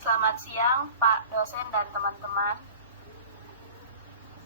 Selamat siang, Pak dosen dan teman-teman.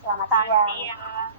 Selamat siang.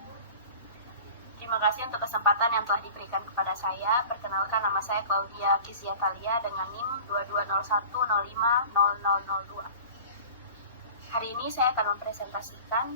Terima kasih untuk kesempatan yang telah diberikan kepada saya. Perkenalkan, nama saya Claudia Kizia Thalia dengan NIM 2201050002. Hari ini saya akan mempresentasikan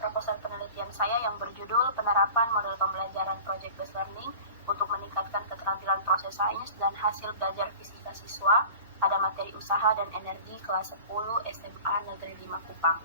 proposal penelitian saya yang berjudul Penerapan Model Pembelajaran Project Based Learning untuk meningkatkan keterampilan proses sains dan hasil belajar fisika siswa pada materi usaha dan energi kelas 10 SMA Negeri 5 Kupang.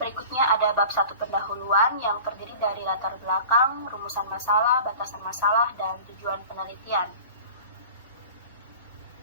Berikutnya ada bab 1 pendahuluan yang terdiri dari latar belakang, rumusan masalah, batasan masalah, dan tujuan penelitian.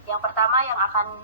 Yang pertama yang akan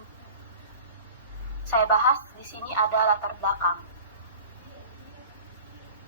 saya bahas di sini ada latar belakang.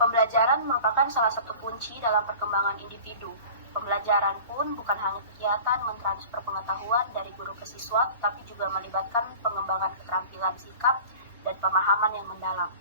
Pembelajaran merupakan salah satu kunci dalam perkembangan individu. Pembelajaran pun bukan hanya kegiatan mentransfer pengetahuan dari guru ke siswa, tetapi juga melibatkan pengembangan keterampilan sikap dan pemahaman yang mendalam.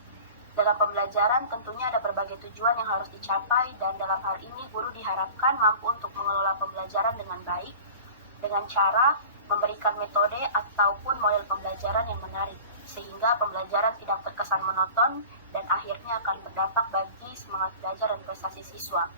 Dalam pembelajaran tentunya ada berbagai tujuan yang harus dicapai, dan dalam hal ini guru diharapkan mampu untuk mengelola pembelajaran dengan baik dengan cara memberikan metode ataupun model pembelajaran yang menarik, sehingga pembelajaran tidak terkesan monoton dan akhirnya akan berdampak bagi semangat belajar dan prestasi siswa.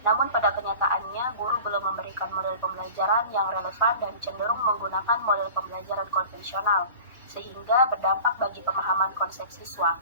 Namun pada kenyataannya, guru belum memberikan model pembelajaran yang relevan dan cenderung menggunakan model pembelajaran konvensional, sehingga berdampak bagi pemahaman konsep siswa.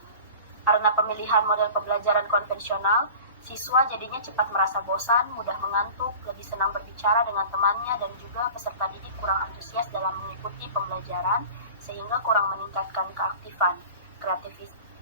Karena pemilihan model pembelajaran konvensional, siswa jadinya cepat merasa bosan, mudah mengantuk, lebih senang berbicara dengan temannya, dan juga peserta didik kurang antusias dalam mengikuti pembelajaran, sehingga kurang meningkatkan keaktifan,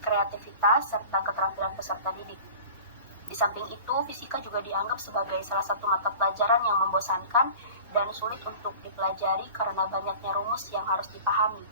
kreativitas, serta keterampilan peserta didik. Di samping itu, fisika juga dianggap sebagai salah satu mata pelajaran yang membosankan dan sulit untuk dipelajari karena banyaknya rumus yang harus dipahami.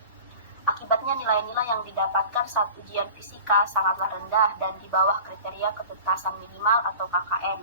Akibatnya nilai-nilai yang didapatkan saat ujian fisika sangatlah rendah dan di bawah kriteria ketuntasan minimal atau KKM.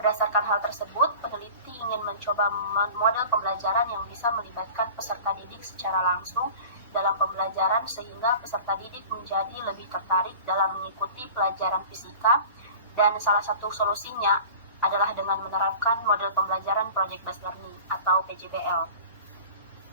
Berdasarkan hal tersebut, peneliti ingin mencoba model pembelajaran yang bisa melibatkan peserta didik secara langsung dalam pembelajaran sehingga peserta didik menjadi lebih tertarik dalam mengikuti pelajaran fisika, dan salah satu solusinya adalah dengan menerapkan model pembelajaran Project Based Learning atau PJBL.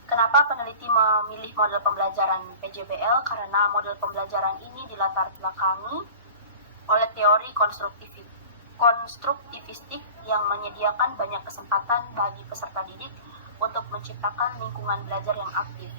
Kenapa peneliti memilih model pembelajaran PJBL? Karena model pembelajaran ini dilatar belakangi oleh teori konstruktivistik yang menyediakan banyak kesempatan bagi peserta didik untuk menciptakan lingkungan belajar yang aktif.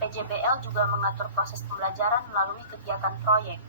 PJBL juga mengatur proses pembelajaran melalui kegiatan proyek.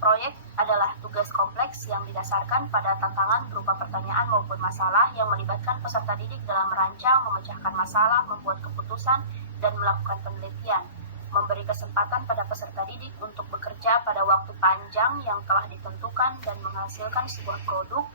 Proyek adalah tugas kompleks yang didasarkan pada tantangan berupa pertanyaan maupun masalah yang melibatkan peserta didik dalam merancang, memecahkan masalah, membuat keputusan, dan melakukan penelitian. Memberi kesempatan pada peserta didik untuk bekerja pada waktu panjang yang telah ditentukan dan menghasilkan sebuah produk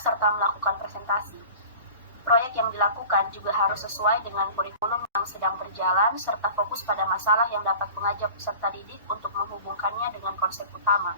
serta melakukan presentasi. Proyek yang dilakukan juga harus sesuai dengan kurikulum yang sedang berjalan serta fokus pada masalah yang dapat mengajak peserta didik untuk menghubungkannya dengan konsep utama.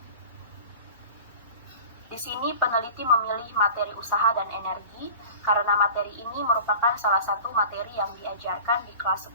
Di sini peneliti memilih materi usaha dan energi karena materi ini merupakan salah satu materi yang diajarkan di kelas 10.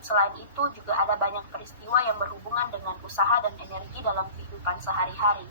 Selain itu juga ada banyak peristiwa yang berhubungan dengan usaha dan energi dalam kehidupan sehari-hari.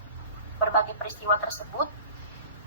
Berbagai peristiwa tersebut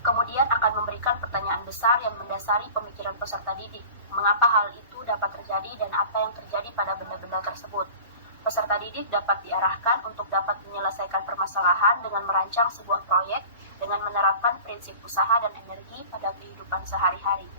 kemudian akan memberikan pertanyaan besar yang mendasari pemikiran peserta didik. Mengapa hal itu dapat terjadi dan apa yang terjadi pada benda-benda tersebut? Peserta didik dapat diarahkan untuk dapat menyelesaikan permasalahan dengan merancang sebuah proyek dengan menerapkan prinsip usaha dan energi pada kehidupan sehari-hari.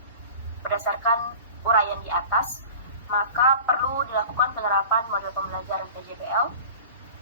Berdasarkan uraian di atas, maka perlu dilakukan penerapan model pembelajaran PJBL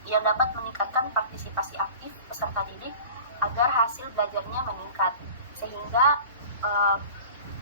yang dapat meningkatkan partisipasi aktif peserta didik agar hasil belajarnya meningkat, sehingga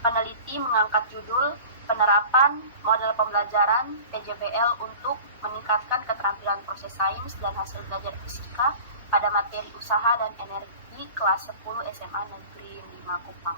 peneliti mengangkat judul penerapan model pembelajaran PJBL untuk meningkatkan keterampilan proses sains dan hasil belajar fisika pada materi usaha dan energi kelas 10 SMA Negeri 5 Kupang.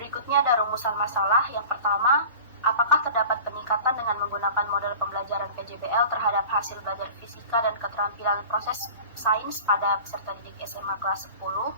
Berikutnya ada rumusan masalah. Yang pertama, apakah terdapat peningkatan dengan menggunakan model pembelajaran PJBL terhadap hasil belajar fisika dan keterampilan proses sains pada peserta didik SMA kelas 10?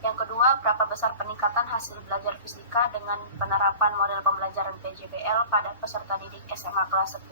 Yang kedua, berapa besar peningkatan hasil belajar fisika dengan penerapan model pembelajaran PJBL pada peserta didik SMA kelas 10?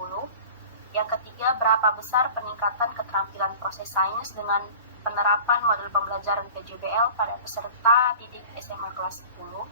Yang ketiga, berapa besar peningkatan keterampilan proses sains dengan penerapan model pembelajaran PJBL pada peserta didik SMA kelas 10.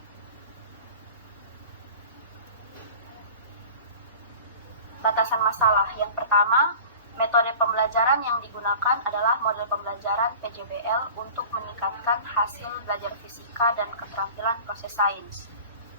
Batasan masalah. Yang pertama, metode pembelajaran yang digunakan adalah model pembelajaran PJBL untuk meningkatkan hasil belajar fisika dan keterampilan proses sains.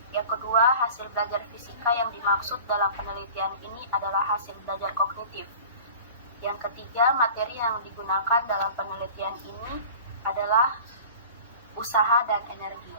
Yang kedua, hasil belajar fisika yang dimaksud dalam penelitian ini adalah hasil belajar kognitif. Yang ketiga, materi yang digunakan dalam penelitian ini adalah usaha dan energi.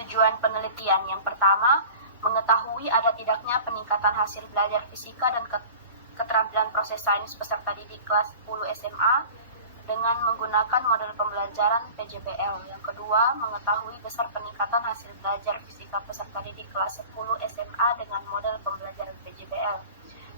Tujuan penelitian yang pertama, mengetahui ada tidaknya peningkatan hasil belajar fisika dan keterampilan proses sains peserta didik kelas 10 SMA dengan menggunakan model pembelajaran PJBL. Yang kedua, mengetahui besar peningkatan hasil belajar fisika peserta didik kelas 10 SMA dengan model pembelajaran PJBL.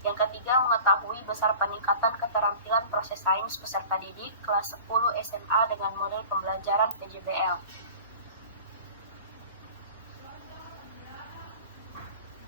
Yang ketiga, mengetahui besar peningkatan keterampilan proses sains peserta didik kelas 10 SMA dengan model pembelajaran PJBL.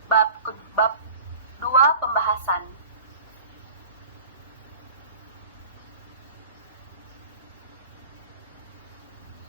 Bab 2, pembahasan.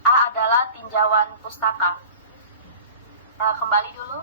A adalah tinjauan pustaka. Kembali dulu.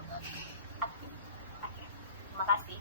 Terima kasih.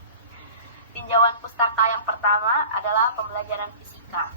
Tinjauan pustaka yang pertama adalah pembelajaran fisika.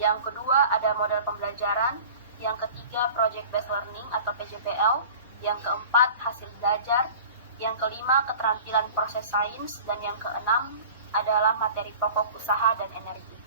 Yang kedua ada model pembelajaran. Yang ketiga project based learning atau PJBL. Yang keempat hasil belajar. Yang kelima keterampilan proses sains. Dan yang keenam adalah materi pokok usaha dan energi.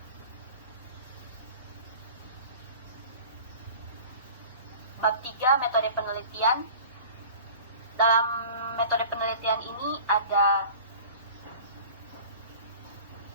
Bab 3, metode penelitian. Dalam metode penelitian ini ada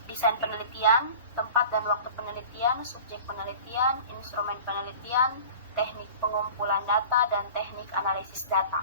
desain penelitian, tempat dan waktu penelitian, subjek penelitian, instrumen penelitian, teknik pengumpulan data, dan teknik analisis data.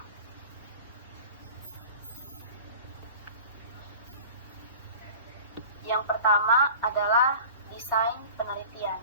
Yang pertama adalah desain penelitian.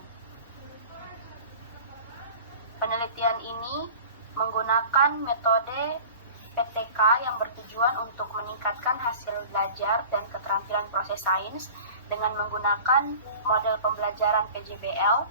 Penelitian ini menggunakan metode PTK yang bertujuan untuk meningkatkan hasil belajar dan keterampilan proses sains dengan menggunakan model pembelajaran PJBL.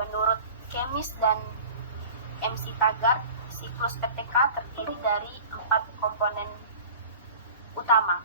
Menurut Kemis dan MC Taggart, siklus PTK terdiri dari 4 komponen utama.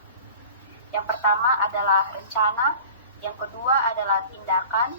Yang pertama adalah rencana, yang kedua adalah tindakan,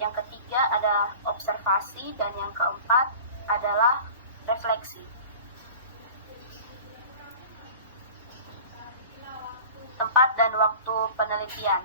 yang ketiga adalah observasi, dan yang keempat adalah refleksi. Tempat dan waktu penelitian.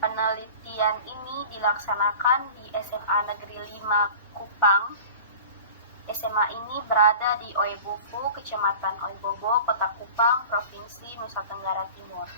Penelitian ini dilaksanakan di SMA Negeri 5 Kupang. SMA ini berada di Oebuku, Kecamatan Oebobo, Kota Kupang, Provinsi Nusa Tenggara Timur.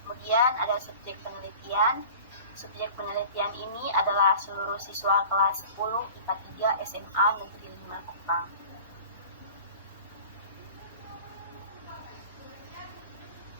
Kemudian ada subjek penelitian. Subjek penelitian ini adalah seluruh siswa kelas 10 IPA 3 SMA Negeri 5 Kupang.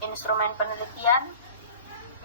Instrumen penelitian.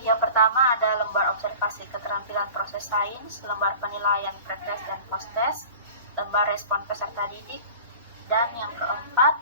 Yang pertama ada lembar observasi keterampilan proses sains, lembar penilaian pretest dan posttest, lembar respon peserta didik, dan yang keempat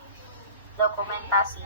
dokumentasi.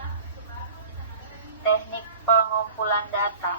Teknik pengumpulan data.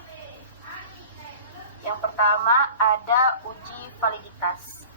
Yang pertama ada uji validitas.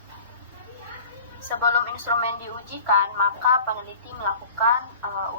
Sebelum instrumen diujikan, maka peneliti melakukan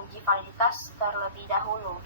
uji validitas terlebih dahulu.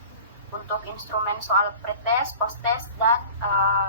Untuk instrumen soal pretest, posttest, dan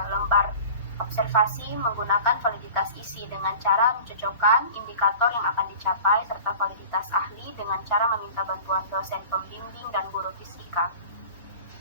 lembar observasi menggunakan validitas isi dengan cara mencocokkan indikator yang akan dicapai serta validitas ahli dengan cara meminta bantuan dosen pembimbing dan guru fisika.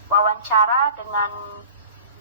Wawancara dengan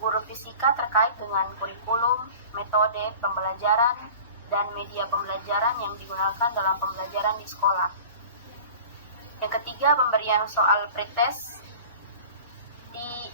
guru fisika terkait dengan kurikulum, metode pembelajaran, dan media pembelajaran yang digunakan dalam pembelajaran di sekolah. Yang ketiga, pemberian soal pretest. Di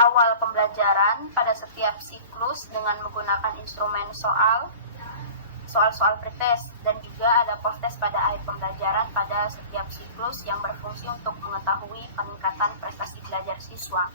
awal pembelajaran pada setiap siklus dengan menggunakan instrumen soal-soal pretest, dan juga ada posttest pada akhir pembelajaran pada setiap siklus yang berfungsi untuk mengetahui peningkatan prestasi belajar siswa.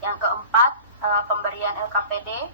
Yang keempat, pemberian LKPD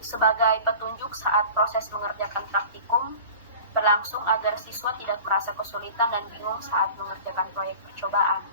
sebagai petunjuk saat proses mengerjakan praktikum. berlangsung agar siswa tidak merasa kesulitan dan bingung saat mengerjakan proyek percobaan.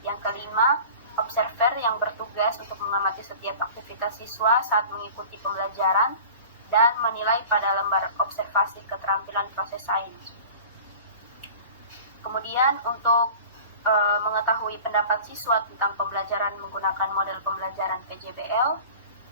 Yang kelima, observer yang bertugas untuk mengamati setiap aktivitas siswa saat mengikuti pembelajaran dan menilai pada lembar observasi keterampilan proses sains. Kemudian untuk mengetahui pendapat siswa tentang pembelajaran menggunakan model pembelajaran PJBL,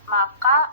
maka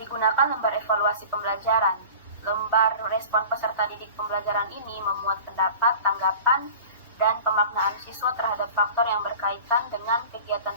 digunakan lembar evaluasi pembelajaran. Lembar respon peserta didik pembelajaran ini memuat pendapat, tanggapan, dan pemaknaan siswa terhadap faktor yang berkaitan dengan kegiatan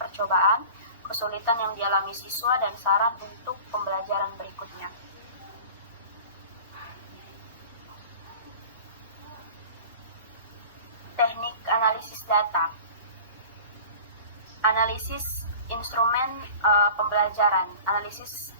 percobaan, kesulitan yang dialami siswa, dan saran untuk pembelajaran berikutnya. Teknik analisis data. Analisis instrumen pembelajaran. Analisis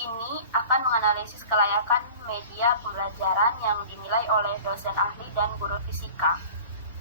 ini akan menganalisis kelayakan media pembelajaran yang dinilai oleh dosen ahli dan guru fisika.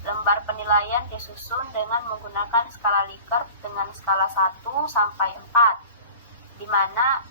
Lembar penilaian disusun dengan menggunakan skala Likert dengan skala 1 sampai 4, di mana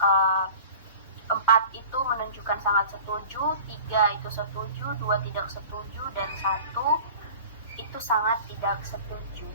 4 itu menunjukkan sangat setuju, 3 itu setuju, 2 tidak setuju, dan 1 itu sangat tidak setuju.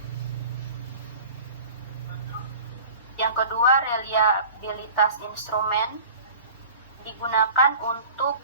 Yang kedua, reliabilitas instrumen digunakan untuk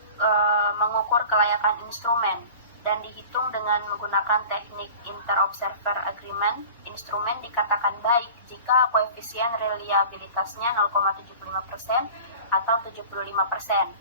mengukur kelayakan instrumen dan dihitung dengan menggunakan teknik inter-observer agreement. Instrumen dikatakan baik jika koefisien reliabilitasnya 0,75% atau 75%.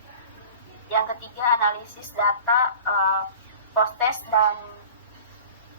Yang ketiga, analisis data post-test dan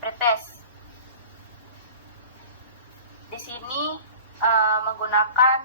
pretest. Di sini menggunakan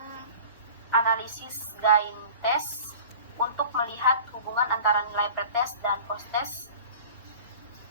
analisis gain test untuk melihat hubungan antara nilai pretest dan post-test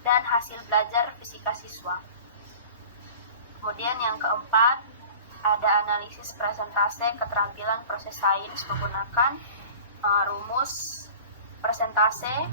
dan hasil belajar fisika siswa. Kemudian yang keempat, ada analisis presentase keterampilan proses sains menggunakan rumus presentase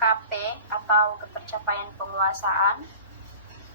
KP atau ketercapaian penguasaan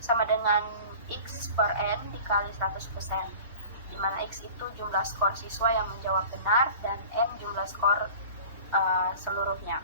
sama dengan X per N dikali 100%, di mana X itu jumlah skor siswa yang menjawab benar dan N jumlah skor seluruhnya.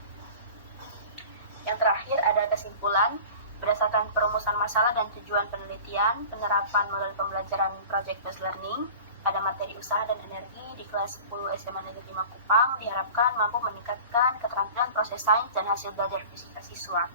Yang terakhir ada kesimpulan. Berdasarkan perumusan masalah dan tujuan penelitian, penerapan model pembelajaran project-based learning pada materi usaha dan energi di kelas 10 SMA Negeri 5 Kupang diharapkan mampu meningkatkan keterampilan proses sains dan hasil belajar fisika siswa.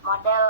Model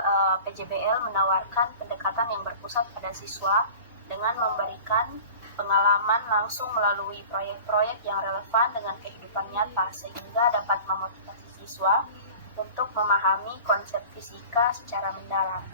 PJBL menawarkan pendekatan yang berpusat pada siswa dengan memberikan pengalaman langsung melalui proyek-proyek yang relevan dengan kehidupan nyata sehingga dapat memotivasi siswa untuk memahami konsep fisika secara mendalam.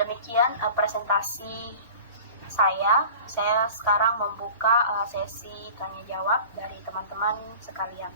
Demikian presentasi saya. Saya sekarang membuka sesi tanya jawab dari teman-teman sekalian.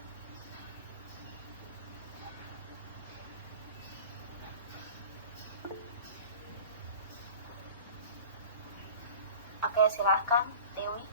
Oke, silahkan Dewi.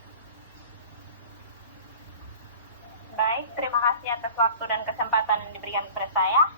Baik, terima kasih atas waktu dan kesempatan yang diberikan kepada saya.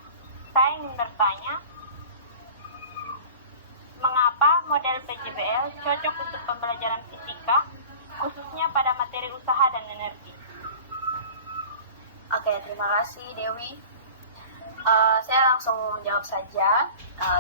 Saya ingin bertanya, mengapa model PJBL cocok untuk pembelajaran fisika, khususnya pada materi usaha dan energi? Oke, terima kasih Dewi. Saya langsung menjawab saja.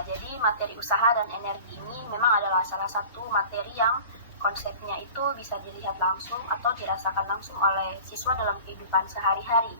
Jadi materi usaha dan energi ini memang adalah salah satu materi yang konsepnya itu bisa dilihat langsung atau dirasakan langsung oleh siswa dalam kehidupan sehari-hari.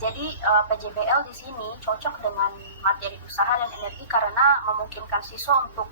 Jadi PJBL di sini cocok dengan materi usaha dan energi karena memungkinkan siswa untuk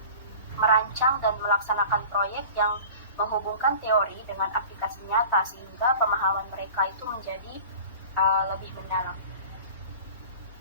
merancang dan melaksanakan proyek yang menghubungkan teori dengan aplikasi nyata sehingga pemahaman mereka itu menjadi lebih mendalam.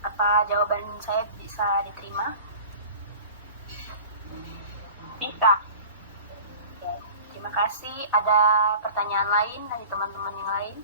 Apa jawaban saya bisa diterima? Bisa. Terima kasih. Ada pertanyaan lain dari teman-teman yang lain?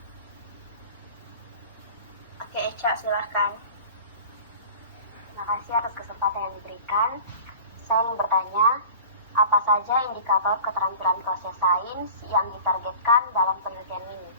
Oke, Eca, silahkan. Terima kasih atas kesempatan yang diberikan. Saya ingin bertanya, apa saja indikator keterampilan proses sains yang ditargetkan dalam penelitian ini?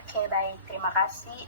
Oke, baik. Terima kasih,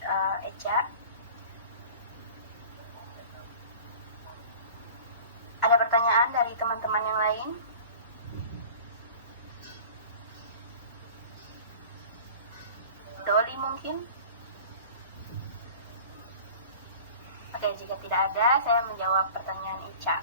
Eca. Ada pertanyaan dari teman-teman yang lain? mungkin? Oke, jika tidak ada, saya menjawab pertanyaan Ica.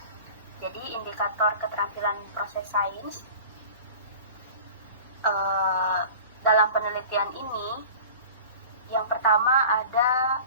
Jadi, indikator keterampilan proses sains dalam penelitian ini, yang pertama ada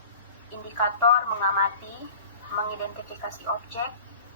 indikator mengamati, mengidentifikasi objek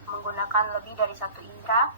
menggunakan lebih dari satu indera.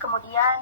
Kemudian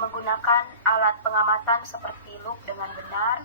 menggunakan alat pengamatan seperti loop dengan benar,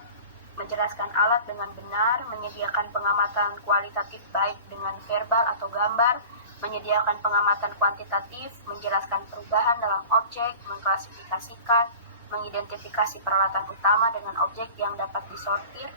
menjelaskan alat dengan benar, menyediakan pengamatan kualitatif baik dengan verbal atau gambar, menyediakan pengamatan kuantitatif, menjelaskan perubahan dalam objek, mengklasifikasikan, mengidentifikasi peralatan utama dengan objek yang dapat disortir,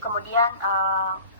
kemudian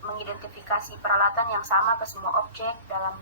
mengidentifikasi peralatan yang sama ke semua objek dalam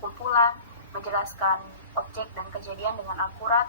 kumpulan, menjelaskan objek dan kejadian dengan akurat,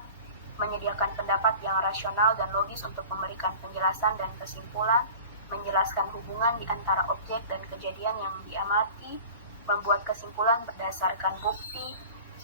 menyediakan pendapat yang rasional dan logis untuk memberikan penjelasan dan kesimpulan, menjelaskan hubungan di antara objek dan kejadian yang diamati, membuat kesimpulan berdasarkan bukti,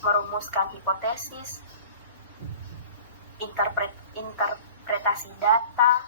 merumuskan hipotesis, interpretasi data,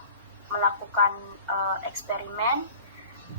melakukan eksperimen,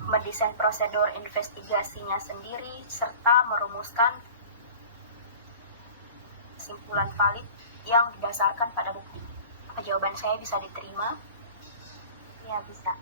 mendesain prosedur investigasinya sendiri, serta merumuskan kesimpulan valid yang didasarkan pada bukti. Apa jawaban saya bisa diterima? Ya, bisa.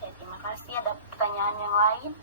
Oke, terima kasih. Ada pertanyaan yang lain?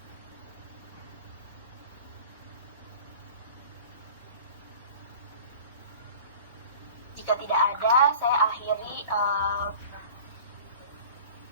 Jika tidak ada, saya akhiri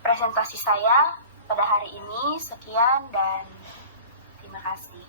presentasi saya pada hari ini. Sekian dan terima kasih.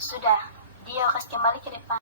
Sudah, dia kasih kembali ke depan.